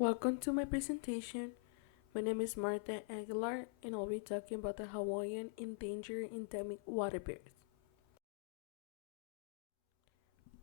Welcome to my presentation. My name is Marta Aguilar, and I'll be talking about the Hawaiian endangered endemic water bears.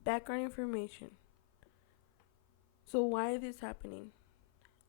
Background information. So, why is this happening?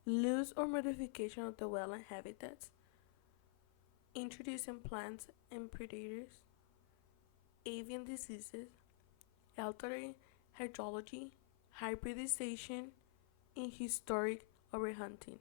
Loss or modification of the wetland habitats, introducing plants and predators, avian diseases, altering hydrology, hybridization, and historic overhunting.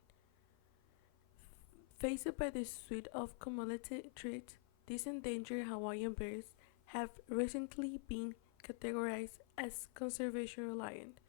Faced by the suite of cumulative threats, these endangered Hawaiian birds have recently been categorized as conservation reliant,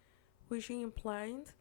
which implies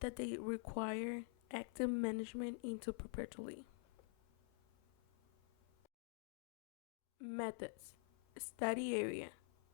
that they require active management into perpetuity. Methods. Study area.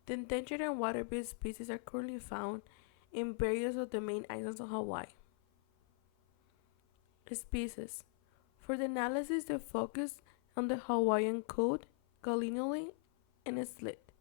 The endangered and water-based species are currently found in various of the main islands of Hawaii. Species. For the analysis, they focus on the Hawaiian code, Gallinule, and Slit.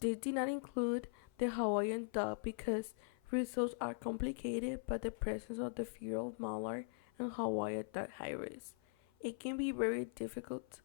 They did not include the Hawaiian dog because results are complicated by the presence of the feral mallard and Hawaiian dog hybrids. It can be very difficult,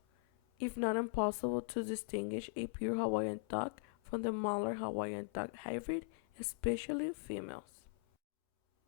if not impossible, to distinguish a pure Hawaiian dog from the mallard Hawaiian dog hybrid, especially females.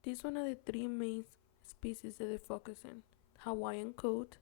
These one are the three main species that they focus on: Hawaiian coat,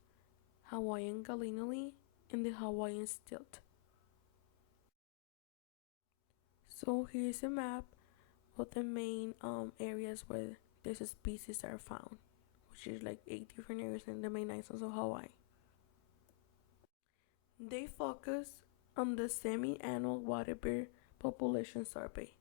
Hawaiian gallinule, and the Hawaiian stilt. So here's a map of the main areas where these species are found, which is like 8 different areas in the main islands of Hawaii. They focus on the semi-annual water bear population survey,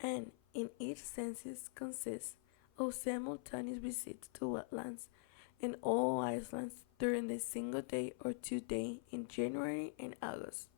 and in each census consists of simultaneous visits to wetlands in all islands during the single day or 2 day in January and August.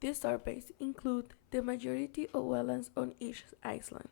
These surveys include the majority of wetlands on each island.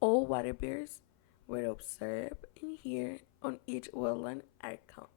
All water bears were observed in here on each wetland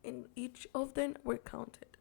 and each of them were counted.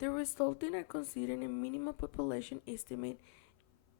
The resulting are considered a minimum population estimate,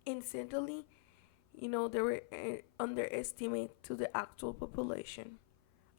and certainly, they were underestimated to the actual population.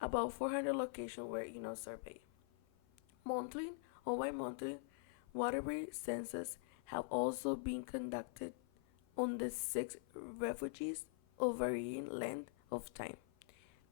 About 400 locations were, surveyed. Monthly or bi-monthly water bear census have also been conducted on the 6 refugees of varying length of time.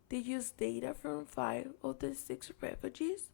They used data from 5 of the 6 refugees.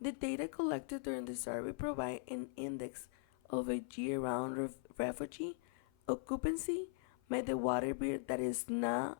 The data collected during the survey provide an index of a year-round refugee occupancy by the water bear that is not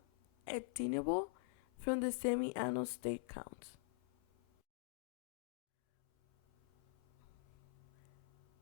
attainable from the semi-annual state counts.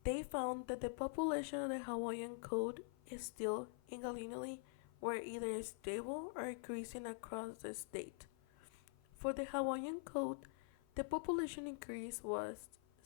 They found that the population of the Hawaiian coat is still ingallinally were either stable or increasing across the state. For the Hawaiian coat, the population increase was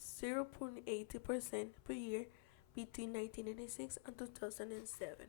0.80% per year between 1986 and 2007.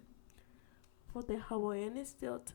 For the Hawaiian stilt,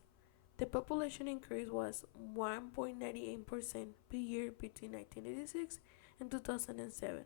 the population increase was 1.98% per year between 1986 and 2007,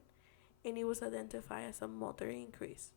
and it was identified as a moderate increase.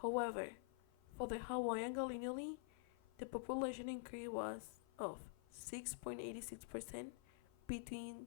However, for the Hawaiian gallinule, the population increase was of 6.86% between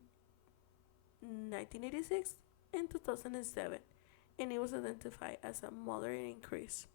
1986 and 2007, and it was identified as a moderate increase.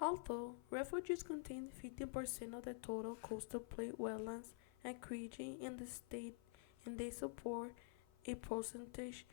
Although refuges contain 15% of the total coastal plain wetlands acreage in the state, and they support a percentage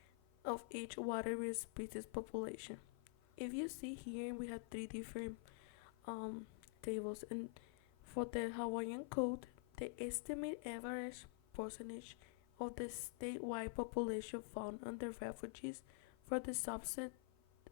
of each water species population. If you see here, we have 3 different tables, and for the Hawaiian code, the estimated average percentage of the statewide population found under refugees for the subset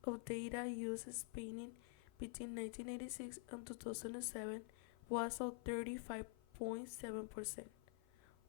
of data used spanning between 1986 and 2007 was of 35.7%.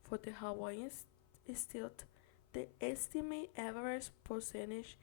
For the Hawaiian stilt, the estimated average percentage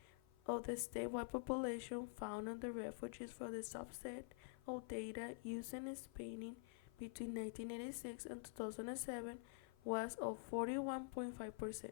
of the statewide population found under refugees for the subset of data used in spanning between 1986 and 2007 was of 41.5%.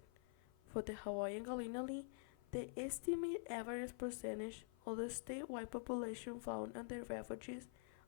For the Hawaiian gallinule, the estimated average percentage of the statewide population found under refugees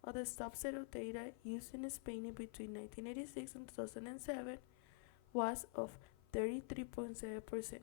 of the subset of data used in Spain between 1986 and 2007 was of 33.7%.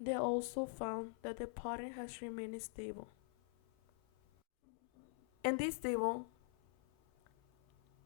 They also found that the pattern has remained stable. In this table,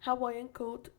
Hawaiian code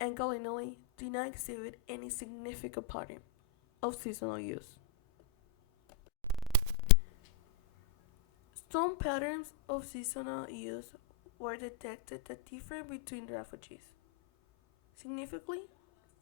and Gallinuli do not exhibit any significant pattern of seasonal use. Some patterns of seasonal use were detected that differ between refugees. Significantly,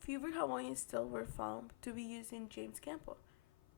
fewer Hawaiian stills were found to be used in James Campo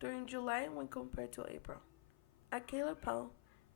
during July when compared to April. At Aguilar,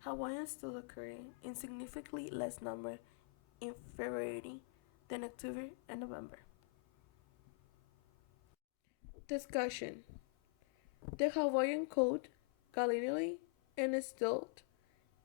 Hawaiian stills occurring in significantly less number in February than October and November. Discussion. The Hawaiian code, Gallinuli, and stilt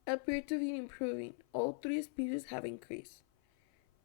appear to be improving. All three species have increased.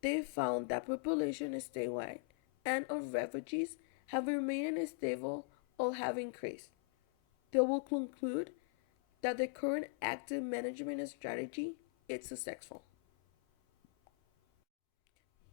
They found that population statewide and of refugees have remained stable or have increased. They will conclude that the current active management strategy is successful.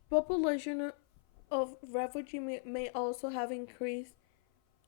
Population of refugees may also have increased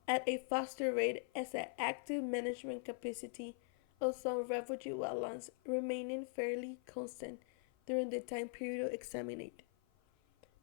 at a faster rate as the active management capacity of some refugee wetlands remaining fairly constant during the time period examined.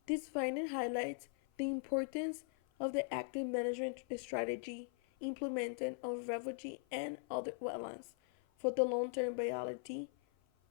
This finding highlights the importance of the active management strategy implemented on refugee and other wetlands for the long-term viability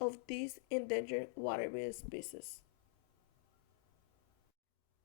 of these endangered water-based species.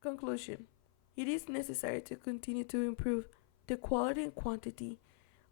Conclusion. It is necessary to continue to improve the quality and quantity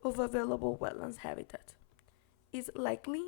of available wetlands habitat. It's likely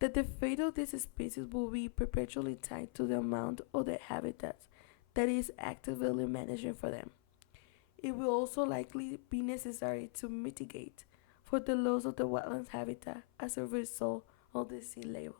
that the fate of these species will be perpetually tied to the amount of the habitat that is actively managed for them. It will also likely be necessary to mitigate for the loss of the wetlands habitat as a result of the sea level.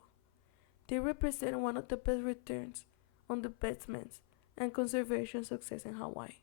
They represent one of the best returns on investments and conservation success in Hawaii.